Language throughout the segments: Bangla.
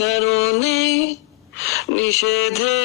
কারণে, নিষেধে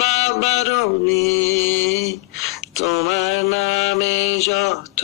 বা বারণে, তোমার নামে যত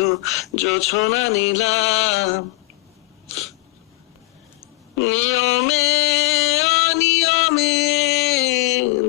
জোছনা নিলাম, নিয়মে অনিয়মে,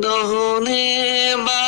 দহনে বা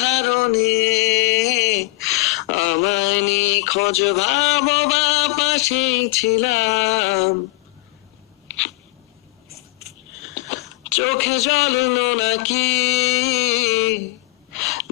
ধারণে, আমায় নিখোঁজ ভাববা পাশেই ছিলাম। চোখে জল নাকি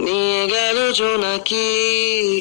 নিয়ে গেল জোনাকি,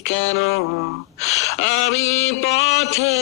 কেন আমি পথে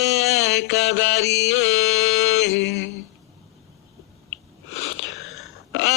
একা দাঁড়িয়ে,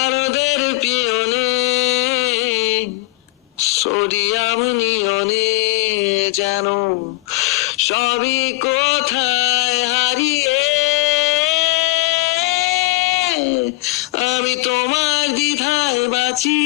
আরদের পিয়নে সোডিয়াম নিয়নে, যেন সবই কোথায় হারিয়ে, আমি তোমার দ্বিধায় বাঁচি,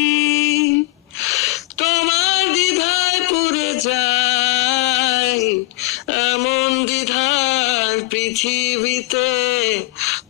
তোমার দ্বিধায় পুড়ে যাই, এমন দ্বিধার পৃথিবীতে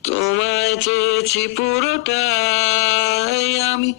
তোমায় চেয়েছি পুরোটাই, আমি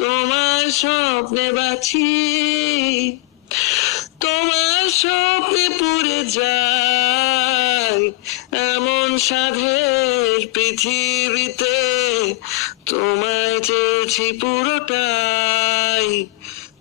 তোমার স্বপ্নে বাঁচি, তোমার স্বপ্নে পুড়ে যাই, এমন সাধের পৃথিবীতে তোমায় চেয়েছি পুরোটাই,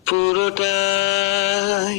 পুরোটাই।